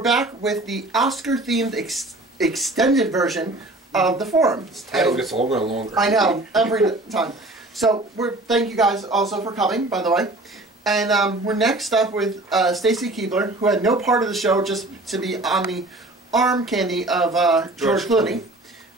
we're back with the Oscar-themed extended version of the forum. This title gets longer and longer. I know, every time. So thank you guys also for coming, by the way. And we're next up with Stacy Keebler, who had no part of the show, just to be on the arm candy of George Clooney.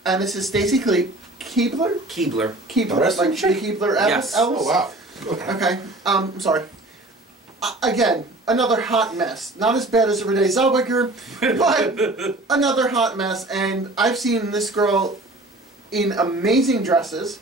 And this is Stacy Keebler. Keebler. Keebler, like Keebler Ellis. Yes. Oh, wow. Okay, I'm sorry. Again, another hot mess. Not as bad as Renee Zellweger, but another hot mess. And I've seen this girl in amazing dresses,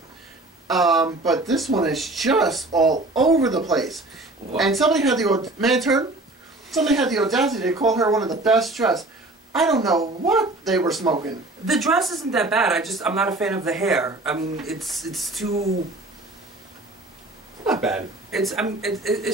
but this one is just all over the place. What? And somebody had somebody had the audacity to call her one of the best dressed. I don't know what they were smoking. The dress isn't that bad. I'm not a fan of the hair. I mean, it's too. Not bad. It's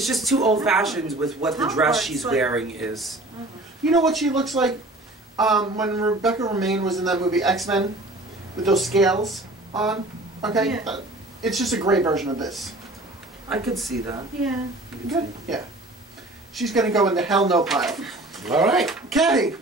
just too old-fashioned with what the dress she's wearing is. You know what she looks like? When Rebecca Romaine was in that movie X-Men, with those scales on. Okay, yeah. It's just a great version of this. I could see that. Yeah. Good. Yeah. She's gonna go in the hell no pile. All right. Okay.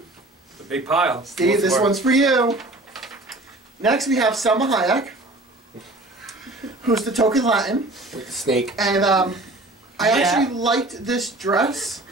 The big pile. Steve, this one's for you. Next, we have Selma Hayek, who's the token Latin. With the snake. And I actually liked this dress,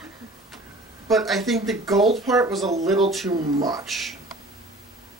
but I think the gold part was a little too much.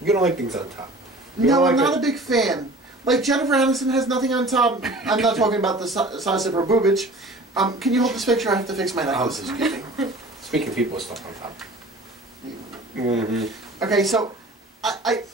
You don't like things on top. No, I'm not a big fan. Like, Jennifer Aniston has nothing on top. I'm not talking about the size of her boobage. Can you hold this picture? I have to fix my necklace. Just kidding. Speaking of people with stuff on top. Mm-hmm. Okay, so I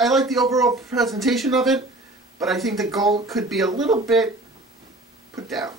like the overall presentation of it, but I think the gold could be a little bit put down.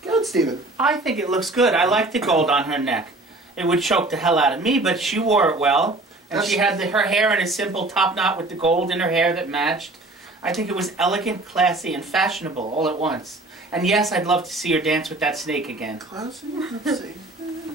Go ahead, Steven. I think it looks good. I like the gold on her neck. It would choke the hell out of me, but she wore it well. And she had her hair in a simple top knot with the gold in her hair that matched. I think it was elegant, classy, and fashionable all at once. And yes, I'd love to see her dance with that snake again. Classy? Let's see.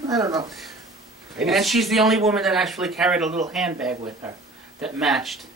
I don't know. And she's the only woman that actually carried a little handbag with her that matched.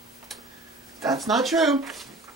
That's not true.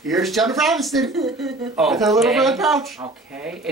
Here's Jennifer Aniston with her little red pouch. Okay.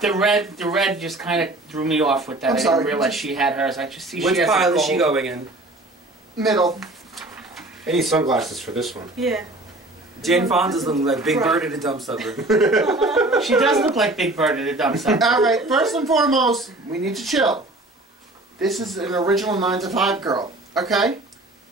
The red just kind of threw me off with that. I didn't realize she had hers. I just see which she has pile is she going in? Middle. I need sunglasses for this one. Yeah. Jane Fonda's looking like Big Bird at a dumpster. She does look like Big Bird at a dumpster. All right, first and foremost, we need to chill. This is an original 9 to 5 girl, okay?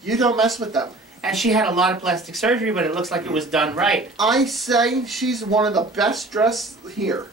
You don't mess with them. And she had a lot of plastic surgery, but it looks like it was done right. I say she's one of the best dressed here.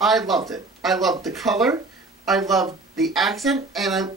I loved it. I loved the color. I loved the accent, and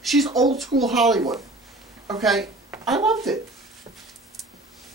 she's old school Hollywood. Okay, I loved it.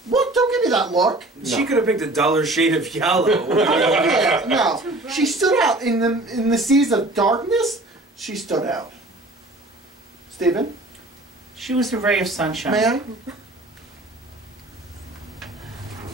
What? Don't give me that look. No. She could have picked a duller shade of yellow. Yeah, no, she stood out in the seas of darkness. She stood out. Stephen? She was a ray of sunshine. May I?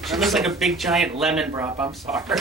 She looks like a big giant lemon drop. I'm sorry. I don't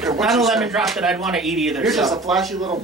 care what Not a lemon say. drop that I'd want to eat either. You're just a flashy little.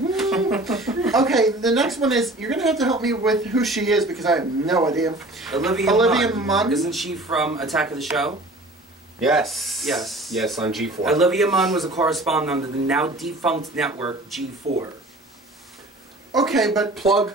Okay, the next one is you're gonna have to help me with who she is because I have no idea. Olivia Munn. Isn't she from Attack of the Show? Yes. Yes. Yes, on G4. Olivia Munn was a correspondent on the now defunct network G4. Okay, but plug.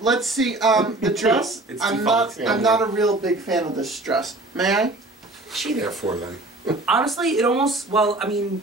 Let's see. The dress. I'm not a real big fan of this dress. May I? What's she there for then? Honestly, it almost. Well, I mean.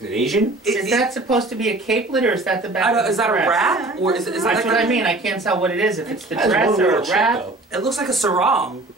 An Asian? Is that supposed to be a capelet or is that the back? Is that a wrap or is That's that what I mean. I can't tell what it is. If it's the dress or a wrap. It looks like a sarong.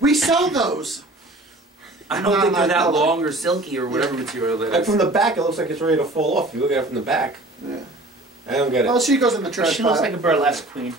We sell those. I don't think they're that long or silky or whatever material it is. Like from the back, it looks like it's ready to fall off. You look at it from the back. Yeah. I don't get it. Well, she goes in the trash She pile. looks like a burlesque queen.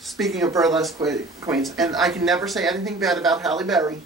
Speaking of burlesque queens, and I can never say anything bad about Halle Berry,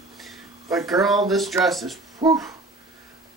but girl, this dress is, whew.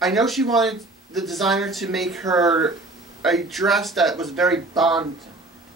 I know she wanted the designer to make her a dress that was very Bond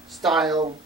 style.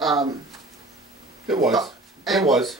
It was. It was.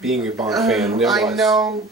Being a Bond fan, it was. I know.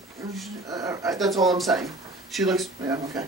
That's all I'm saying. She looks, yeah, okay.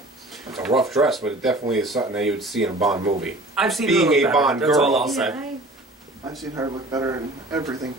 It's a rough dress, but it definitely is something that you would see in a Bond movie. I've seen being her look a Bond better. That's girl. all I'll say. I've seen her look better in everything.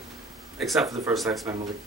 Except for the first X-Men movie.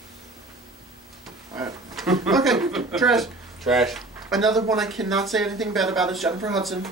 Okay, trash. Trash. Another one I cannot say anything bad about is Jennifer Hudson.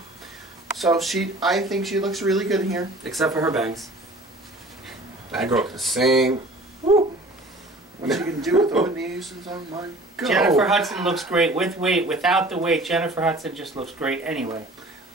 So I think she looks really good here. Except for her bangs. That girl can sing. Woo! What she can do with the Whitney Houston's on my go. Jennifer Hudson looks great with weight. Without the weight, Jennifer Hudson just looks great anyway.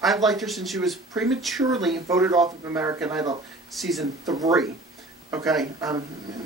I've liked her since she was prematurely voted off of American Idol season 3. Okay,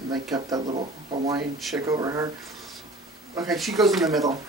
they kept that little Hawaiian chick over her. Okay, she goes in the middle.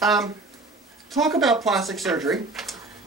Talk about plastic surgery.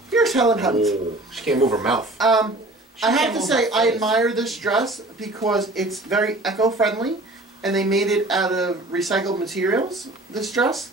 Here's Helen Hunt. Oh, she can't move her mouth. I have to say, I admire this dress because it's very eco-friendly, and they made it out of recycled materials, this dress.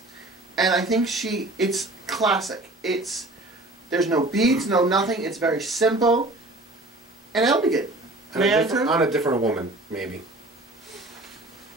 And I think it's classic. There's no beads, no nothing, it's very simple, and elegant. On a different woman, maybe.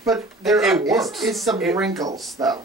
But there It works. is some wrinkles, though.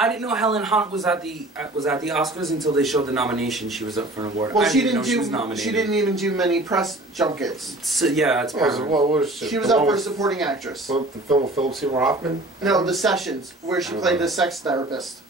I didn't know Helen Hunt was at the Oscars until they showed the nomination. She was up for an award. Well, I she didn't didn't know she was nominated. She didn't even do many press junkets. So, yeah, it's What was She was up for supporting actress. The film with Philip Seymour Hoffman? No, The Sessions, where she played the sex therapist.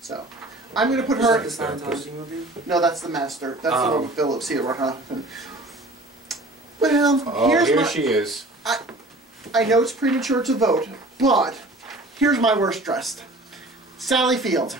So, I'm going to put Was her... that the Scientology movie? No, that's The Master. That's the one with Philip Seymour Hoffman. Well, Here she is. I know it's premature to vote, but here's my worst dressed. Sally Field.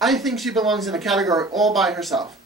I think she belongs in a category all by herself.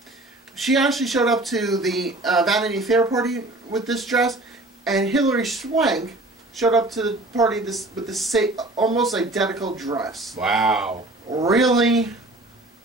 She actually showed up to the Vanity Fair party with this dress, and Hilary Swank showed up to the party with the same, almost identical dress. Wow. Really?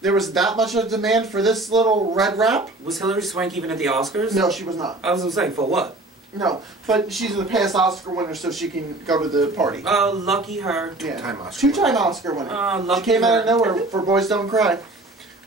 There was that much of demand for this little red wrap? Was Hilary Swank even at the Oscars? No, she was not. I was saying, for what? No, but she's a past Oscar winner, so she can go to the party. Oh, lucky her. Yeah. Two-time Oscar Two-time Oscar winner. Oh, She lucky came out of her. nowhere for Boys Don't Cry.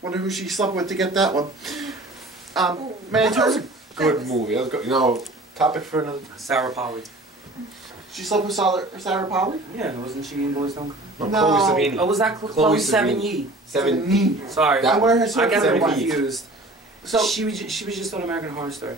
Wonder who she slept with to get that one. May I That was a turn? good movie. That was good. You know, topic for another... Sarah Polly. She slept with Sarah Polly? Yeah, wasn't she in Boys Don't Cry? No, No. Chloe Sevigny. Oh, was that Chloe Chloe Sevigny. Sevigny? Knee. Sorry. That- And where has I her got them Sevigny. confused. So, she was just on American Horror Story.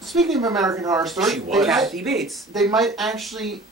speaking of American Horror Story, She was. Kathy Bates. they might actually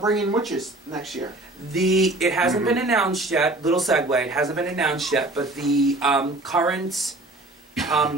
bring in witches next year. It hasn't been announced yet. Little segue. It hasn't been announced yet, but the current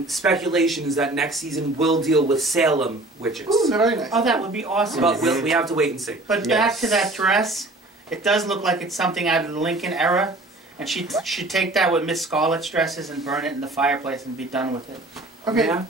speculation is that next season will deal with Salem witches. Ooh, very nice. Oh, that would be awesome. But we have to wait and see. But back to that dress, it does look like it's something out of the Lincoln era, and she should take that with Miss Scarlett's dresses and burn it in the fireplace and be done with it. Okay. Yeah.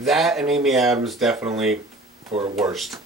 That and Amy Adams definitely for worst.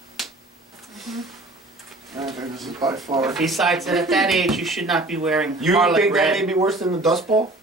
I think this is by far. Besides that, at that age, you should not be wearing You harlot think red. that may be worse than the Dust Bowl?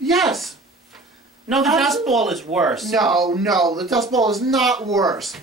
Yes. No, the Dust Bowl is worse. No, the Dust Bowl is not worse.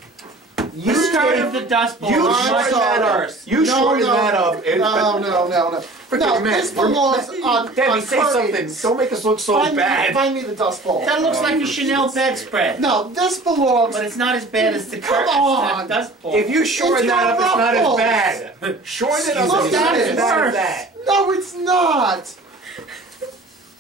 The start of the Dust Bowl You is I'm much sorry. worse. You shortened that up. No. No, man, this belongs on Debbie, say something. curtains. Don't make us look so bad. Find me the Dust Bowl. That looks like a Chanel bedspread. No, this belongs. But it's not as bad as the Come curtains on. that Dust Bowl. If you shorten It's that up, it's not as ruffles. bad. Shorten it up, Look it's at not it. as bad as that. No, it's not.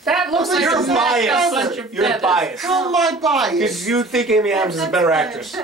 That looks like You're a biased. bunch of You're feathers. biased. How am I Because biased? you think Amy Adams is a better actress. All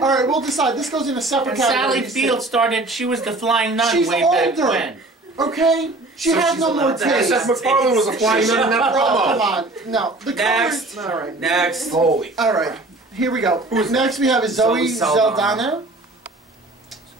right, we'll decide. This goes in a separate And category. Sally Field started, she was the flying nun She's way back older. when. Okay, she So has she's no more allowed to have taste. Seth McFarlane was a flying nun in that Oh, come promo. on. No, the Next. colors. All right. Next. Holy. All right, here we go. Next we have Zoe Zoe Saldana. Saldana,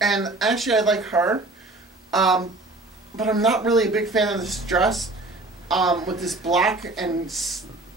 and actually I like her, but I'm not really a big fan of this dress with this black and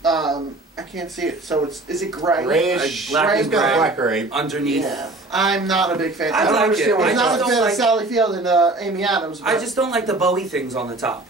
I can't see it. So is it gray? Grayish. Black and gray. Black gray. Underneath. Yeah, I'm not a big fan. I don't like it. understand why I I'm it's not just as don't fan like. as Sally Field and Amy Adams. But I just don't like the Bowie things on the top.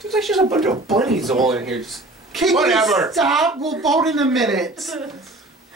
Seems like there's a bunch of bunnies all in here. Just can whatever. you stop? We'll vote in a minute.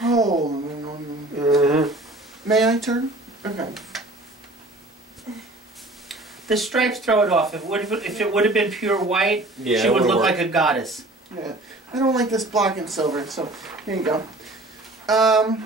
Oh, may I turn? Okay. The stripes throw it off. If it would have been pure white, Yeah, she it would would've look worked. like a goddess. Yeah, I don't like this black and silver. So here you go. Where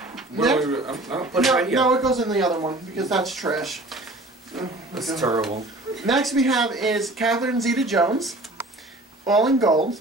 Next, we- I'll put it right here. no, it goes in the other one because that's trash. That's Okay. terrible. Next we have is Catherine Zeta-Jones, all in gold.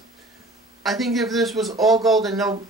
I think if this was all gold and no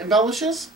embellishes,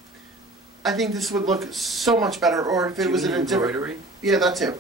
I think this would look so much better. Or if it was in a different, embroidery. yeah, that too.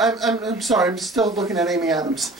I'm sorry, I'm still looking at Amy Adams.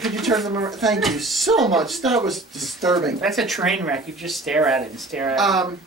Could you turn them around? Thank you so much. That was disturbing. That's a train wreck. You just stare at it and stare at it.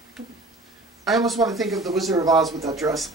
I almost want to think of the Wizard of Oz with that dress.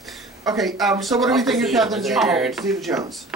Okay, so what do we think of Catherine Zeta-Jones?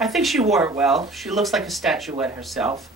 I think she wore it well. She looks like a statuette herself.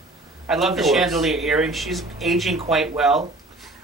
I love the chandelier earrings. She's aging quite well.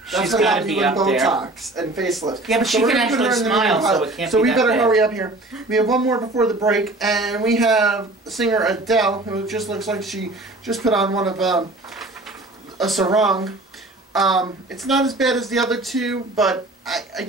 She's got to be up there. Botox and facelift. Yeah, but she can actually smile, so it can't be So we that better bad. hurry up here. We have one more before the break, and we have singer Adele, who just looks like she just put on one of a sarong. It's not as bad as the other two, but I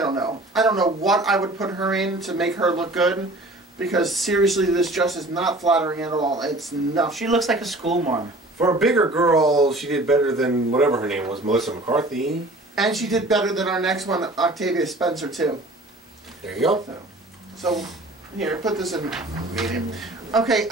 don't know. I don't know what I would put her in to make her look good, because seriously, this dress is not flattering at all. It's nothing. She looks like a schoolmarm. For a bigger girl, she did better than whatever her name was, Melissa McCarthy. And she did better than our next one, Octavia Spencer, too. There you go. So, here, put this in medium. Okay,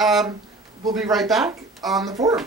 we'll be right back on the forum.